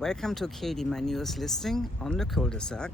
Welcome to Katie, my newest listing on the cul-de-sac.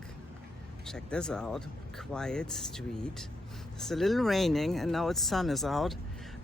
Check this out, quiet street. It's a little raining and now the sun is out,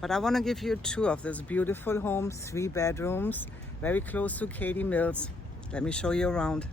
but I want to give you a tour of this beautiful home, 3 bedrooms, very close to Katy Mills. Let me show you around.